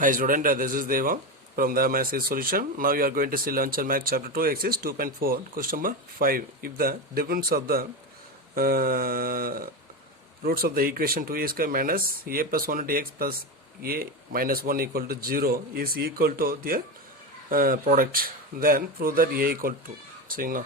Hi student, this is Deva from the Maths solution. Now you are going to see Lunch and Math chapter 2 exercise 2.4 question number 5. If the difference of the roots of the equation 2a square minus a plus 1 into x plus a minus 1 equal to 0 is equal to their product, then prove that a equal to. சரிங்களா?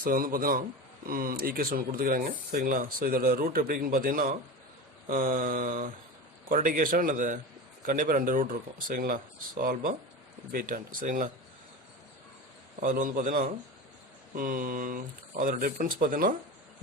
So வந்து பார்த்தீங்கன்னா equation கொடுத்துக்கிறாங்க சரிங்களா. So இதோட root எப்படின்னு பார்த்தீங்கன்னா குவாட்ரிகேஷன் என்னது கண்டிப்பாக 2 ரூட் இருக்கும் சரிங்களா. சால்வா பீட்டான் சரிங்களா. அதில் வந்து பார்த்தீங்கன்னா அதோட டிஃப்ரென்ஸ் பார்த்தீங்கன்னா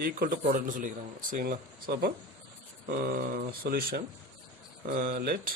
ஈக்குவல் டு ப்ராடக்ட்னு சொல்லிக்கிறாங்க சரிங்களா. ஸோ அப்போ solution let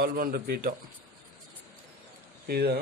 alpha and beta இது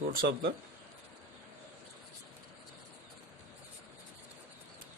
roots of the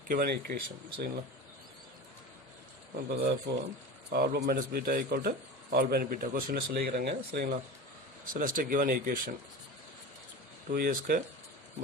given equation சரிங்களா. அப்போ therefore alpha minus beta equal to alpha and beta கொஸ்டினில் சொல்லிக்கிறாங்க சரிங்களா. So next given equation 2a square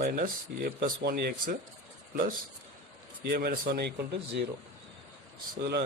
minus a plus 1x plus a minus 1 equal to 0. So இதில்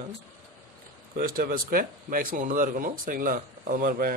first of square maximum 1 தான் இருக்கணும் சரிங்களா. அது மாதிரி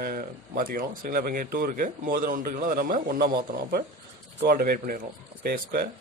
மாற்றிக்கிறோம் சரிங்களா. இப்போ இங்கே 2 இருக்குது, மோர் தென் 1 இருக்குன்னா அதை நம்ம 1 மாற்றணும். அப்போ 2 டிவைட் பண்ணிடுறோம். அப்போ a square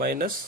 minus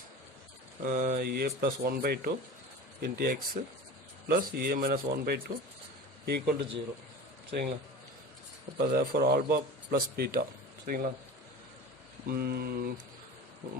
a plus 1/2 into x plus a minus 1/2 equal to 0 சரிங்களா. அப்போ therefore ஆல்பா ப்ளஸ் பீட்டா சரிங்களா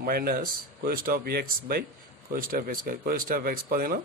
minus coefficient of x by coefficient of x square. Coefficient of x பார்த்தீங்கன்னா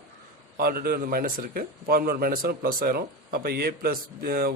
ஆல்ரெடி வந்து மைனஸ் இருக்குது, formula minus plus ஆயிரும். அப்போ a plus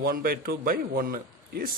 1/2 by 1 is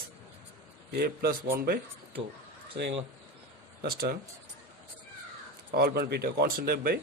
a plus 1/2 சரிங்களா. Next alpha and beta constant by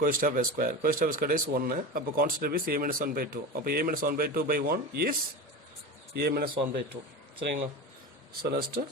coefficient of x square. Coefficient of x square is 1. அப்போ constant is a minus 1/2. அப்போ a minus 1/2 by 1 is a minus 1/2 சரிங்களா. So next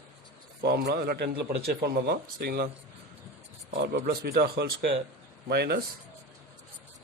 formula இதெல்லாம் 10th படித்த formula தான் சரிங்களா. Alpha plus beta whole square minus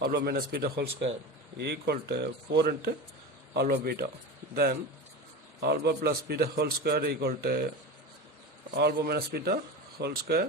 alpha minus beta whole square equal to 4 into alpha beta. Then alpha plus beta whole square equal to alpha minus beta whole square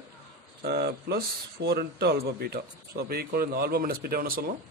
plus 4 into alpha beta. So அப்போ equal இந்த alpha minus beta என்ன சொல்லலாம்.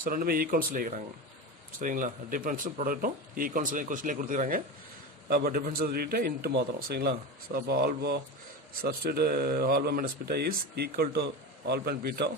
So ரெண்டுமே equals சொல்லிக்கிறாங்க சரிங்களா. டிஃப்ரென்ஸும் ப்ராடக்ட்டும் equals கொஸ்டின்லேயே கொடுத்துக்கிறாங்க. அப்போ difference சொல்லிட்டு இன்ட்டு மாத்திரம் சரிங்களா. ஸோ அப்போ alpha substitute alpha minus beta is equal to alpha and beta.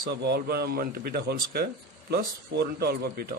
So alpha into beta whole square plus 4 into alpha beta.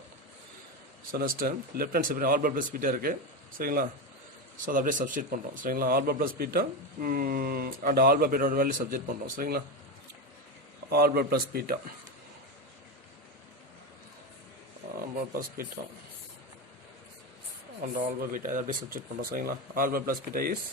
So next time left hand side alpha plus beta இருக்கு சரிங்களா. So அதை அப்படியே substitute பண்ணுறோம் சரிங்களா. Alpha plus beta and alpha பீட்டாவோட value substitute பண்ணுறோம் சரிங்களா. Alpha plus beta and alpha beta அதை அப்படியே சப்ஸ்டியூட் பண்ணுறோம் சரிங்களா. Alpha plus beta is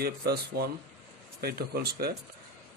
a plus 1/2 whole square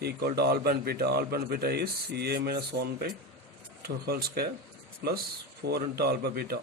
equal to alpha and beta. Alpha and beta is a minus 1/2 whole square plus 4 into alpha beta.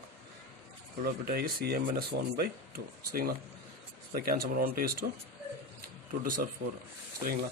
Alpha beta is a minus 1/2 சரிங்களா. So cancel பண்ண 1 to 2 to 4 சரிங்களா.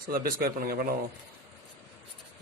So அதை அப்படியே square பண்ணுங்க. பண்ணோம்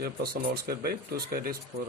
a plus 1 whole square by 2 square is 4.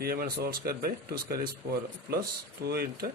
a minus whole square by 2 square is 4 plus 2 into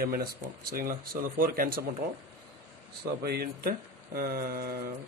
a minus 1 சரிங்களா. So அந்த 4 cancel பண்ணுறோம். ஸோ அப்போ into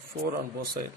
4 on both side.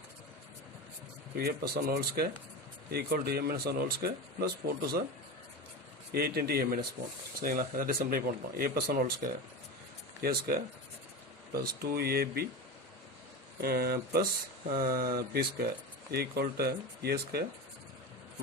a plus 1 whole square equal to a minus 1 whole square plus 4 to 8 into a minus 1 சரிங்களா. அதை சிம்பிளை பண்ணுறோம். a plus 1 whole square a square plus 2ab plus b square equal to a square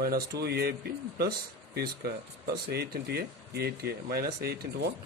minus 2ab plus b square plus 8 into a 8a minus 8 into 1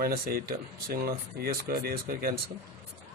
minus 8 சரிங்களா. a square cancel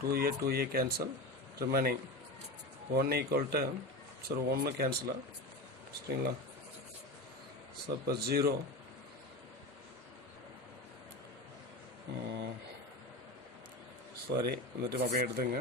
2a cancel remaining 1 equal to so 1 cancel சரிங்களா. So இப்போ 0 sorry இந்த time அப்படியே எடுத்துங்க.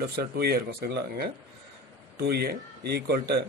Left side 2a இருக்கும் சரிங்களா. இங்கே 2a equal to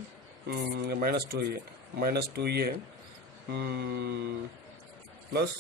minus 2a plus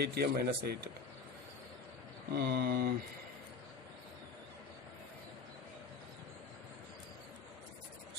8a minus 8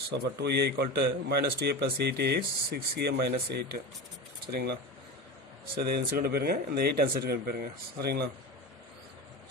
So, 2a equal to minus 2a plus 8a is 6a minus 8. சரிங்களா. So இது செகண்ட் போயிருங்க, இந்த 8 ஆன்சர் போயிருங்க சரிங்களா.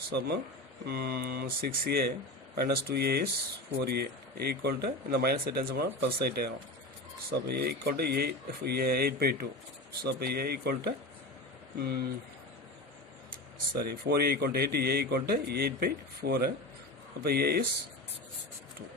ஸோ அப்போ 6a minus 2a is 4a equal to இந்த மைனஸ் 8 ஆன்சர் பண்ணால் plus 8 ஆயிரும். ஸோ அப்போ a equal to 8/2. ஸோ அப்போ a equal to 4a equal to 8, a equal to 8/4. அப்போ a is 2.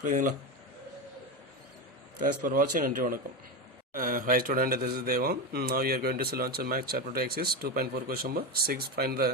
புரியுதுங்களா. Thanks for watching. நன்றி வணக்கம். Hi student, this is Devam. Now you are going to launch a math chapter 2 exercise 2.4 question number 6. Find the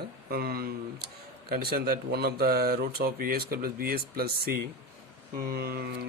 condition that one of the roots of a square plus bs plus c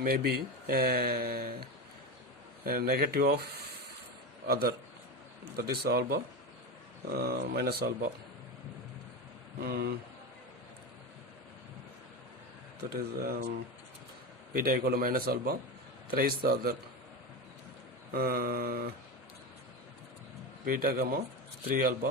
may be a negative of other, that is alpha minus alpha. That is beta equal to minus alpha thrice the other. Beta comma 3 alpha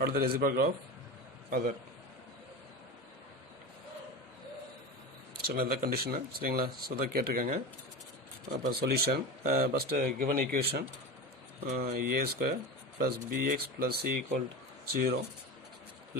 or the reciprocal of other. So the condition சரிங்களா. So தான் கேட்டிருக்காங்க. அப்போ solution first given equation a square plus bx plus c equal to 0.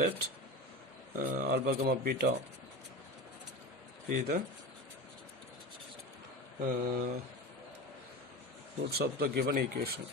Let alpha comma beta be the roots of the given equation.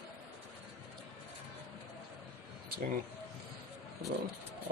So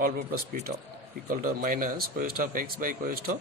alpha plus beta equal to minus cosine of x by cosine of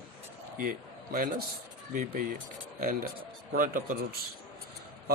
a minus b by a, and product of the roots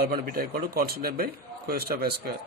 alpha and beta equal to constant by cosine of s square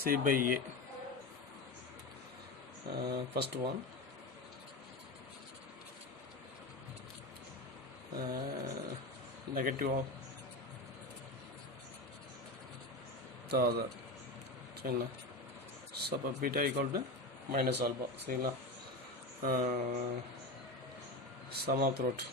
c by a. First one negative of the other சரிங்களா. So அப்போ beta equal to minus alpha சரிங்களா. Sum of root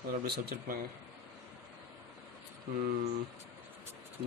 அதில் அப்படியே subject பண்ணுங்க.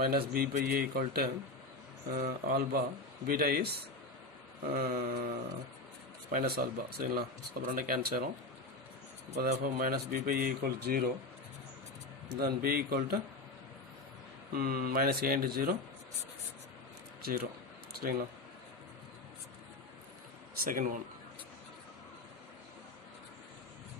Minus b by a equal to alpha beta is minus alpha சரிங்களா. So அப்புறம் ரெண்டு cancel ஆயிரும். அப்போ therefore minus b by a equal to 0, then b equal to minus a into 0 0 சரிங்களா. Second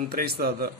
one thrice the other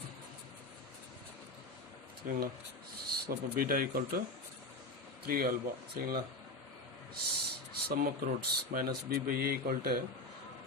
சரிங்களா. So அப்போ beta equal to 3 alpha சரிங்களா. Sum of the roots minus b by a equal to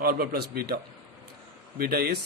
alpha plus beta. Beta is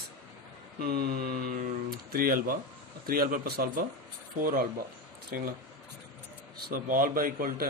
3 alpha plus alpha 4 alpha சரிங்களா. So அப்போ alpha equal to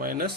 minus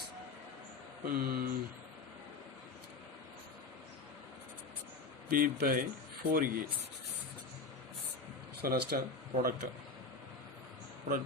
b by 4a. So next product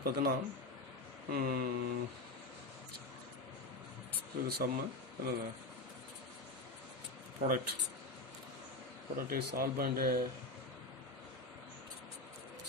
பார்த்தீங்கன்னா இது சம்மு என்னங்க product is alpha and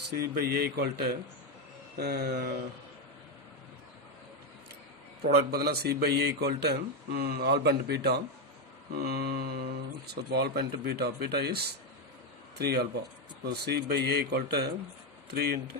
c by a equal to product பார்த்தீங்கன்னா c by a equal to alpha and beta. So alpha and beta is 3 alpha. So c by a equal to 3 into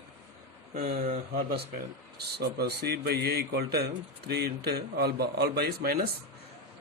alpha square. So c by a equal to 3 into alpha is minus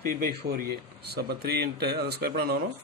p by 4a. So 3 into the square பண்ணா வரும்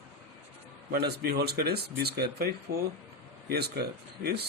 minus b whole square is b square by 4a square is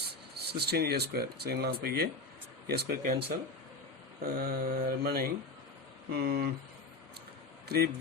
16a square சரிங்களா. இப்போ a square cancel, remaining 3b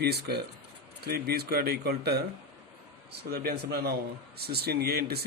square equal to, so that answer பண்ணா 16a into c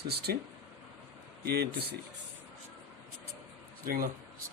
16a into c சரிங்களா.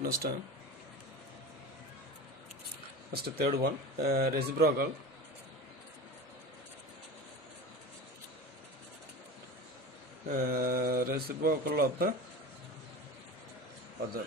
next time first third one reciprocal of the other.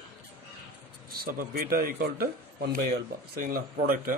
So beta equal to 1 by alpha சரிங்களா. Product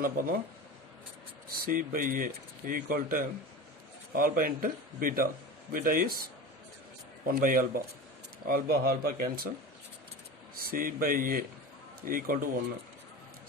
என்ன பண்ணோம், c by a equal to alpha into beta is 1 by alpha cancel, c by a equal to 1.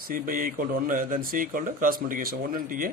C by A equal to 1, then C equal to cross multiplication 1 into A,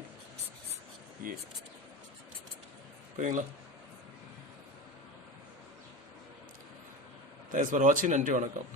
A. புரியுங்களா? Thanks for watching. நன்றி வணக்கம்.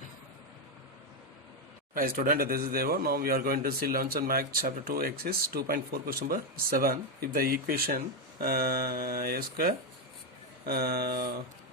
Hi student, this is Deva. Now we are going to see Lunch and Math chapter 2 exercise 2.4 question number 7. If the equation a square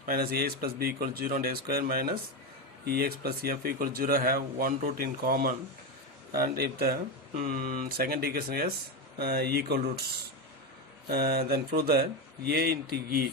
minus ax plus b equal to 0 and a square minus ex plus f equal to 0 have one root in common, and if the second equation is equal roots, then prove that a into e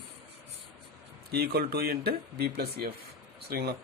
equal to 2 into b plus f. சரிங்களா?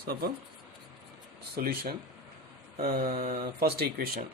So அப்போ solution, first equation,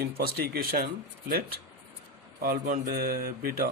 in first equation let alpha and beta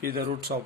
be the roots of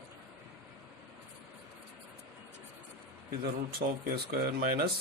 a square minus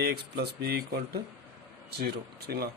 ax plus b equal to 0. சரிங்களா?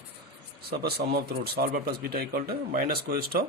Suppose sum of the roots alpha plus beta equal to minus cosine of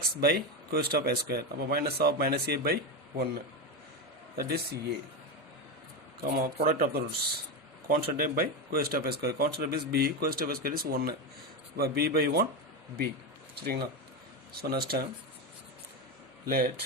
x by cosine of a square. அப்போ minus of minus a by 1, that is a, comma product of the roots constant by cosine of a square, constant is b, cosine of a square is 1, by b by 1 b. சரிங்களா? So next time let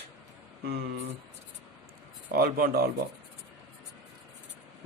alpha and alpha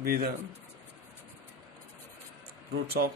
be the roots of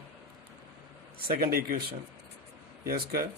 second equation a square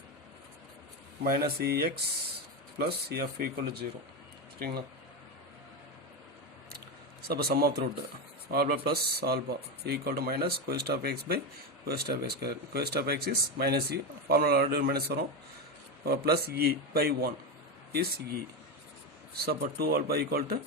minus ex plus f equal to 0. சரிங்களா? So sum of the root alpha plus alpha equal to minus cosine of x by cosine of x square. Cosine of x is minus e, formula already minus வரும், plus e by 1 is e. So 2 alpha equal to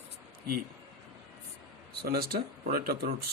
e. So next product of the roots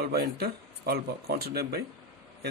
alpha into alpha constant by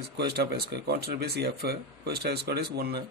s cosine of s square, constant is f, cosine of s square is 1,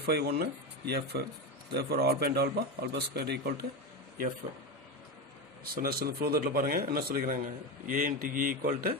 f by 1 f, therefore alpha and alpha square equal to f. So next இந்த furtherல பாருங்க என்ன சொல்லிக்கிறாங்க, a into e equal to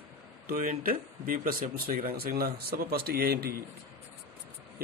2 into b plus f னு சொல்லிக்கிறாங்க. சரிங்களா? So first a into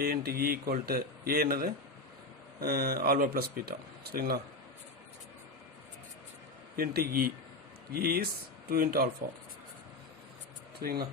e equal to a என்னது alpha plus beta. சரிங்களா? into e is 2 into alpha. சரிங்களா?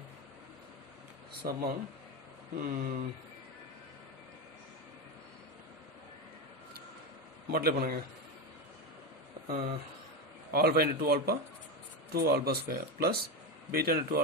சமம் மல்டிப்ளை பண்ணுங்க, alpha into 2 alpha square plus beta into 2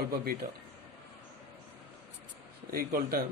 alpha beta equal to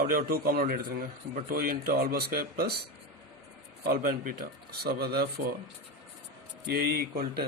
அப்படியே 2 common வெளியே எடுத்துருங்க. இப்போ 2 into alpha square plus alpha and beta. So therefore a equal to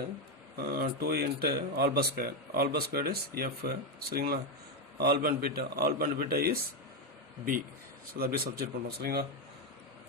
2 into alpha square is f. சரிங்களா? alpha and beta is b. So that be substitute பண்ணுவோம். சரிங்களா?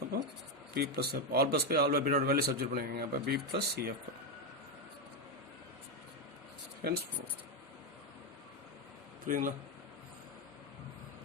அப்போ b plus f alpha square alpha beta value substitute பண்ணுவீங்க. அப்போ b plus f hence 4. புரியுங்களா?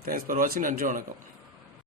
Thanks for watching. நன்றி வணக்கம்.